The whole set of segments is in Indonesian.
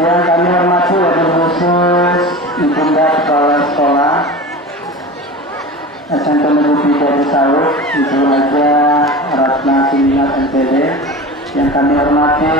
Yang kami hormati wabil khusus Ibunda Kepala Sekolah SMP Negeri 3 Cisauk, Ibu Haja Ratna Siminat NPD. Yang kami hormati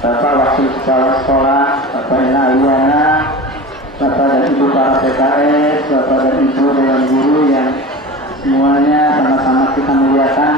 Bapak Wakil Kepala Sekolah, Bapak Ina Ayana, Bapak dan Ibu para PKS, Bapak dan Ibu Dewan Guru yang semuanya sama-sama kita muliakan.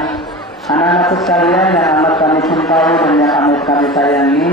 Anak-anakku sekalian yang amat kami cintai dan yang amat kami sayangi,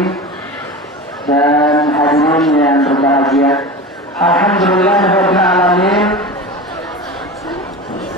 dan hadirin yang berbahagia. Alhamdulillah Rabbil Alamin,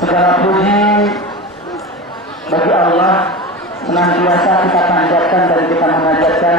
segala puji bagi Allah, senantiasa kita panjatkan dan kita mengajarkan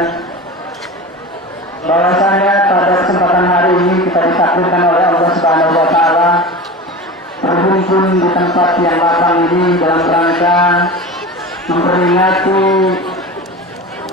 bahwasanya pada kesempatan hari ini kita ditakdirkan oleh Allah Subhanahu wa Ta'ala berkumpul di tempat yang lapang ini dalam rangka memperingati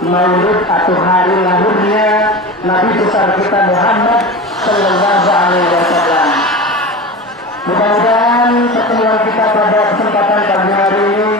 Maulid atau hari lahirnya Nabi besar kita Muhammad Sallallahu Alaihi Wasallam. Mudah-mudahan pertemuan kita pada kesempatan pagi hari ini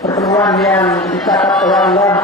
pertemuan yang dicatat oleh Allah,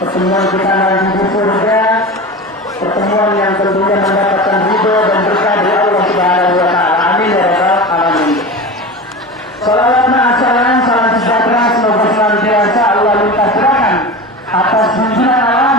pertemuan kita nanti di surga, pertemuan yang tentunya mendapatkan ridho dan berkah dari Allah Subhanahu Wa Taala. Amin ya rabbal alamin. Salawat salam sejahtera semoga senantiasa Allah limpahkan atas junjungan alam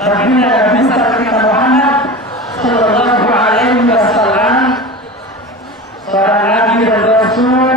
baginda Nabi besar kita Muhammad Sallallahu Alaihi Wasallam, seorang Nabi dan Rasul,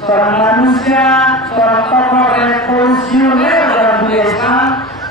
seorang manusia, seorang tokoh revolusioner dalam dunia Islam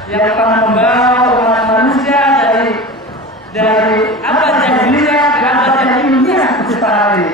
yang telah membawa umat manusia dari abad jahiliyah ke abad jahiliyah sekarang ini.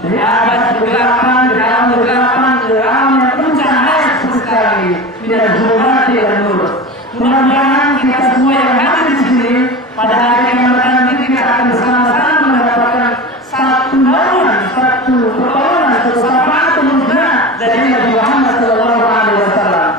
Dari abad kegelapan, dari alam kegelapan, dari alam yang penuh cahaya sekali, tidak zulmati dan nur. Mudah-mudahan kita semua yang hadir di sini pada hari kiamat nanti kita akan bersama-sama mendapatkan satu naungan, satu pertolongan, satu syafaat penuhnya dari Nabi Muhammad Sallallahu Alaihi Wasallam.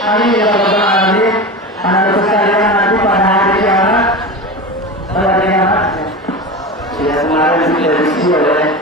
Amin ya rabbal alamin. Anak-anak sekalian, nanti pada hari kiamat, ya kemarin diprediksi oleh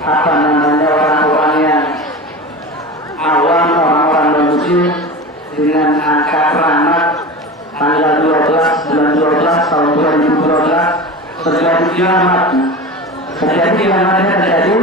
orang-orang yang awam, orang-orang non-muslim, dengan angka keramat tanggal 12 bulan 12 tahun 2012 terjadi kiamat. Terjadi kiamatnya terjadi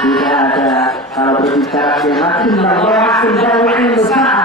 tidak ada. Kalau berbicara kiamat, Allah tidak usaha,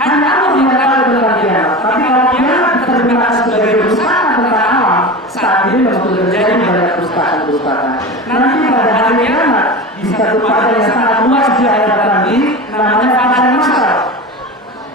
hanya Allah yang tahu tentang kiamat. Tapi kalau kiamat diterjemahkan sebagai usaha tentang alam, saat ini memang terjadi banyak kerusakan. Nanti pada hari kiamat di satu pada yang sangat luas di akhirat nanti, namanya pada masal,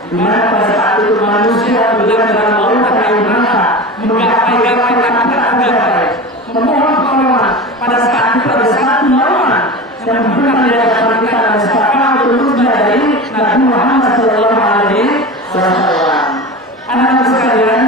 di mana pada saat itu manusia berjalan dalam lautan air mata, menggapai-gapai tapi tak tergapai, memohon pertolongan. Pada saat itu ada satu naungan yang diberikan di hadapan kita dan syafaat turunnya dari Nabi Muhammad Sallallahu Alaihi Wasallam. Anak-anak sekalian,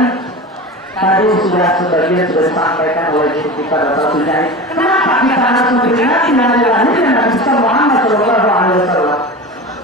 tadi sudah sebagian sudah disampaikan oleh kita Bapak Sujai. Kenapa kita harus memperingati hari lahirnya Nabi besar Muhammad Sallallahu Alaihi Wasallam?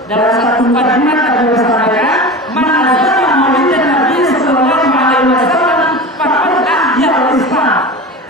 Dalam satu kalimat tadi disampaikan, "Man azama maulidan Nabi Sallallahu Alaihi Wasallam faqad ahya al-Islam."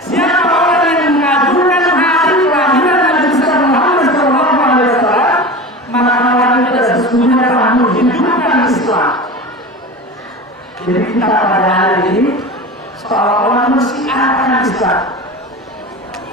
Siapa orang yang mengagungkan hari kelahiran Nabi besar Muhammad Sallallahu Alaihi Wasallam, maka orang itu adalah sesungguhnya telah menghidupkan Islam. Jadi kita pada hari ini seolah-olah mensiarkan Islam.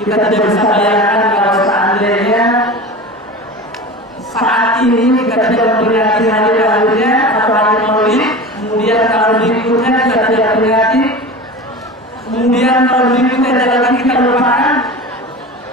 Kita tidak bisa bayangkan kalau seandainya saat ini kita tidak memperingati hari lahirnya atau hari Maulid, kemudian tahun berikutnya kita tidak peringati, kemudian tahun berikutnya lagi kita lupakan.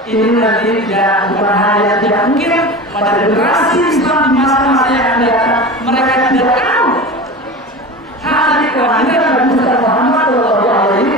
Ini nanti bukan hal yang tidak mungkin pada generasi Islam di masa-masa yang akan datang. Mereka tidak tahu hari kelahiran Nabi besar Muhammad Sallallahu Alaihi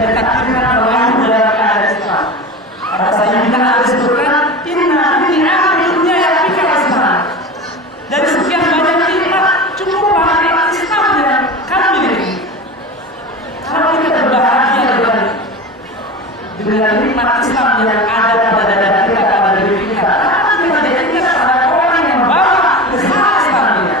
dengan nikmat Islam yang ada pada dada kita, pada diri kita. Kita tidak ingat pada orang yang bawa risalah Islamiyah.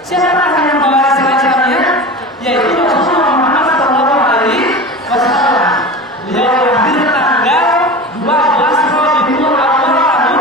Siapa yang bawa risalah Islamiyah? Yaitu Rasulullah Muhammad SAW. Beliau lahir tanggal 12 Rabiul Awal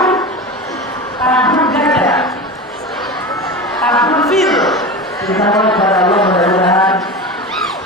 tahun gajah, tahun fil. Kita mohon kepada Allah mudah-mudahan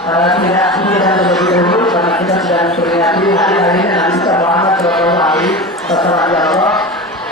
tidak hujan terlebih dahulu karena kita sedang memperingati hari-hari Nabi Muhammad SAW. Ya Allah,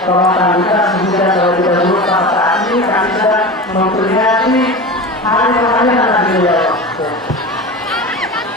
tolong tangguhkan hujan terlebih dahulu karena saat ini kami sedang memperingati hari-hari Nabi Allah.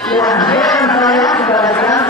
Ya, saya kita bacakan.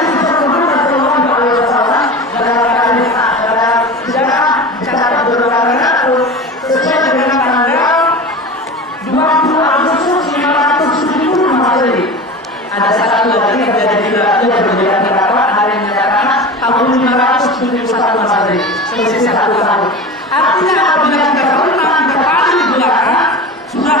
Ada satu lagi terjadi di berbeda pendapat, ada yang menyatakan tahun 571 Masehi, selisih 1 tahun. Artinya apabila kita renang kita paling di belakang sudah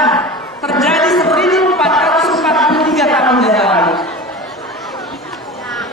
terjadi 1443 tahun yang lalu.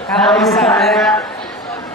Kalau misalnya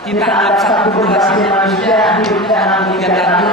kita anggap satu generasi manusia hidupnya 63 tahun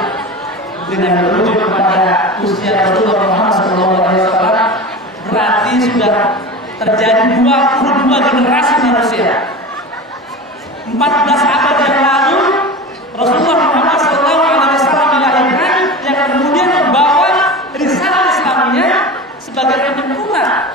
dengan merujuk kepada usia Rasulullah Muhammad SAW, berarti sudah terjadi 22 generasi manusia. 14 abad yang lalu Rasulullah Muhammad SAW dilahirkan, yang kemudian membawa risalah Islamiyah sebagai penyempurna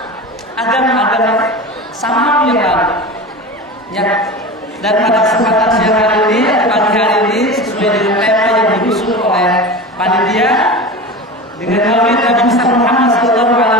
agama-agama sama yang lalu. Ya. Dan pada kesempatan siang hari ini, pagi hari ini, sesuai dengan tema yang diusung oleh panitia dengan Maulid Nabi Muhammad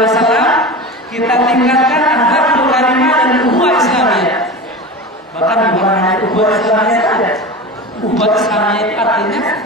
SAW, kita tingkatkan akhlakul karimah dan ukhuwah Islamiyah. Bahkan bukan hanya ukhuwah Islamiyah saja. Ukhuwah Islamiyah itu artinya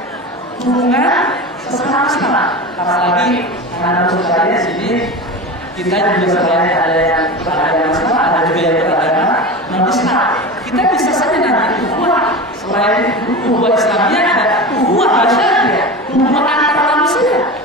hubungan sesama Islam. Apalagi anak-anak sekalian di sini kita juga selain ada yang beragama Islam, ada juga yang beragama non-Islam. Kita bisa saja nanti ukhuwah selain ukhuwah Islamiyah ada ukhuwah masyarakat, hubungan antar manusia.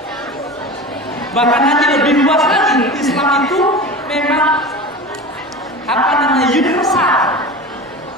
Bahkan nanti lebih luas lagi, Islam itu memang universal.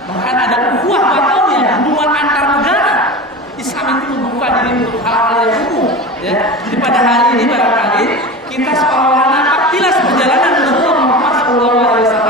Bahkan ada ukhuwah bataunya, hubungan antar negara. Islam itu membuka diri untuk hal-hal yang umum. Ya. Jadi pada hari ini barangkali kita seolah-olah nampak kilas perjalanan Rasulullah Muhammad SAW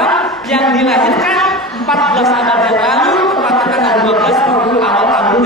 yang dilahirkan 14 abad yang lalu, tepatnya tanggal 12 awal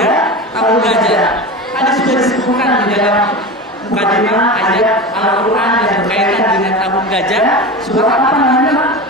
tahun gajah. Tadi sudah disebutkan di dalam mukadimah ayat Al-Quran yang berkaitan dengan tahun gajah. Surat apa namanya?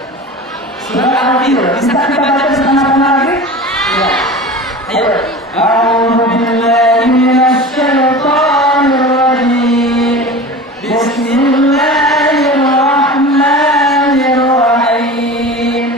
Surat Al-Fil. Bisa kita baca bersama-sama lagi? Ya. Ayo. A'udzu billahi minasy syaithanir rajim. Bismillahirrahmanirrahim.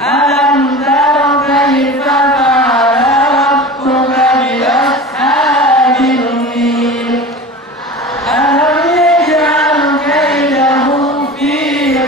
Alam tara kaifa fa'ala rabbuka bi ashabil fil. Alam yaj'al kaydahum fi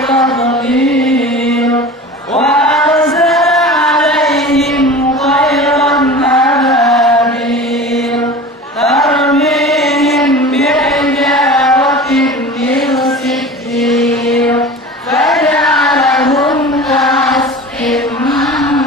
tadlil wa arsala 'alaihim tayran ababil tarmihim bi'ijaratin min sijil faj'alahum ka'asfin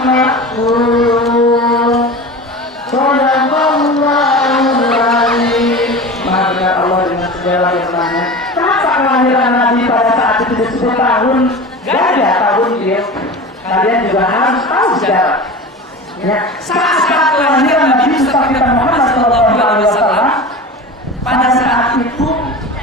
ma'kul. Sadaqallahul azim. Maha Allah dengan segala firman-Nya. Kenapa kelahiran Nabi pada saat itu disebut tahun gajah, tahun dia? Kalian juga harus tahu sejarah. Ya, saat kelahiran Nabi kita Muhammad SAW, pada saat itu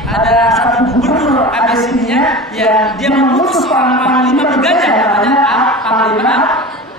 ada satu gubernur Abyssinia yang dia mengutus seorang panglima bergajah namanya Panglima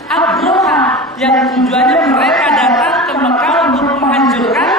Abroha, yang tujuannya mereka datang ke Mekah untuk menghancurkan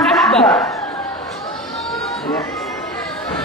Ka'bah.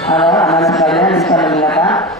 Anak-anak sekalian bisa melihat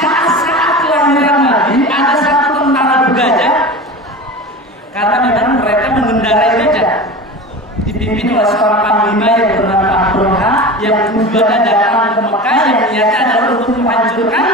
saat kelahiran Nabi ada satu tentara bergajah, karena memang mereka mengendarai gajah, dipimpin oleh seorang panglima yang bernama Abroha, yang tujuannya datang ke Mekah yang niatnya adalah untuk menghancurkan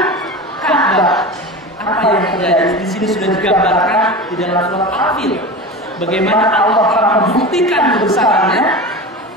Ka'bah. Apa yang terjadi? Di sini sudah digambarkan di dalam surat Al-Fil bagaimana Allah telah membuktikan kebesarannya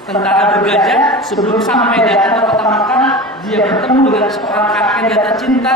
tentara bergajah sebelum sampai datang ke kota Mekah, dia bertemu dengan seorang kakek yang tercinta,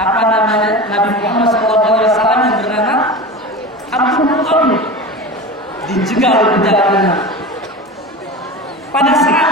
Nabi Muhammad SAW yang bernama Abdul Muthalib, dijegal di perjalanan. Pada saat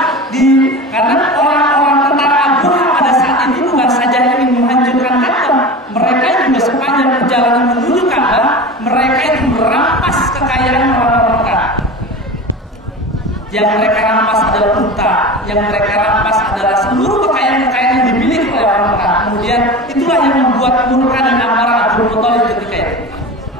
karena orang-orang tentara Abraha pada saat itu bukan saja ingin menghancurkan Ka'bah, mereka juga sepanjang perjalanan menuju Ka'bah, mereka itu merampas kekayaan orang Mekah. Yang mereka rampas adalah unta, yang mereka rampas adalah seluruh kekayaan-kekayaan yang dimiliki oleh orang Mekah. Kemudian itulah yang membuat murka dan amarah Abdul Muthalib ketika itu.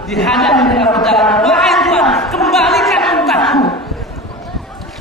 Dihadapi dengan perjalanan, wahai Tuhan, kembalikan untaku,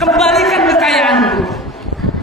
kembalikan kekayaanku.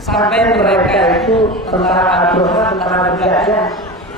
Sampai mereka itu tentara Abraha, tentara bergajah,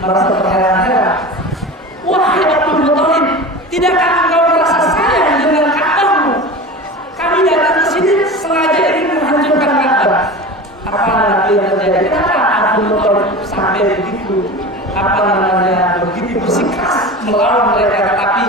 merasa terheran-heran. Wahai Abdul Muthalib, tidakkah engkau merasa sayang dengan Ka'bahmu? Kami datang ke sini sengaja ingin menghancurkan Ka'bah. Apa nanti yang terjadi? Kenapa Abdul Muthalib sampai begitu begitu bersikeras melawan mereka, tetapi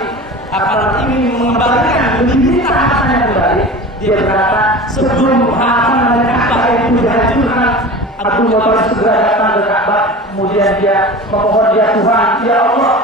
ingin mengembalikan, meminta hartanya kembali? Dia berkata, sebelum Ka'bah itu dihancurkan, Abdul Muthalib segera datang ke Ka'bah, kemudian dia memohon, ya Tuhan, ya Allah,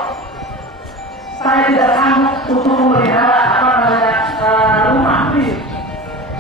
saya tidak sanggup untuk memelihara rumah ini.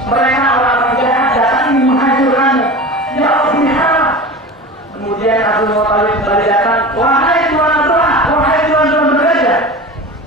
Mereka orang jahat datang ingin menghancurkannya. Ya Allah, pelihara. Kemudian Abdul Muthalib kembali datang, wahai Tuhan Abraha, wahai Tuhan bergajah,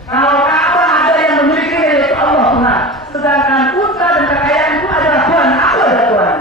kalau Ka'bah ada yang memiliki yaitu Allah Tuhan, sedangkan unta dan kekayaan itu adalah Tuhan, aku adalah Tuhan.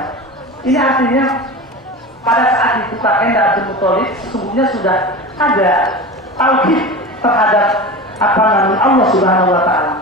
Ini artinya pada saat itu kakek Abdul Muthalib sesungguhnya sudah ada tauhid terhadap Allah Subhanahu wa Ta'ala.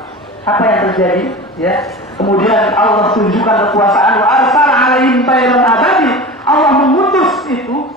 Apa yang terjadi? Ya. Kemudian Allah tunjukkan kekuasaan, wa arsala 'alaihim tayran ababil. Allah mengutus itu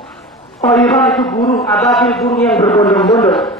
tayran, itu burung ababil, burung yang berbondong-bondong.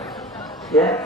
Ya.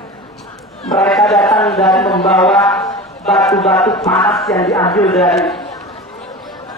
Mereka datang dan membawa batu-batu panas yang diambil dari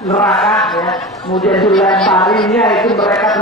neraka, ya. Kemudian dilemparinya itu mereka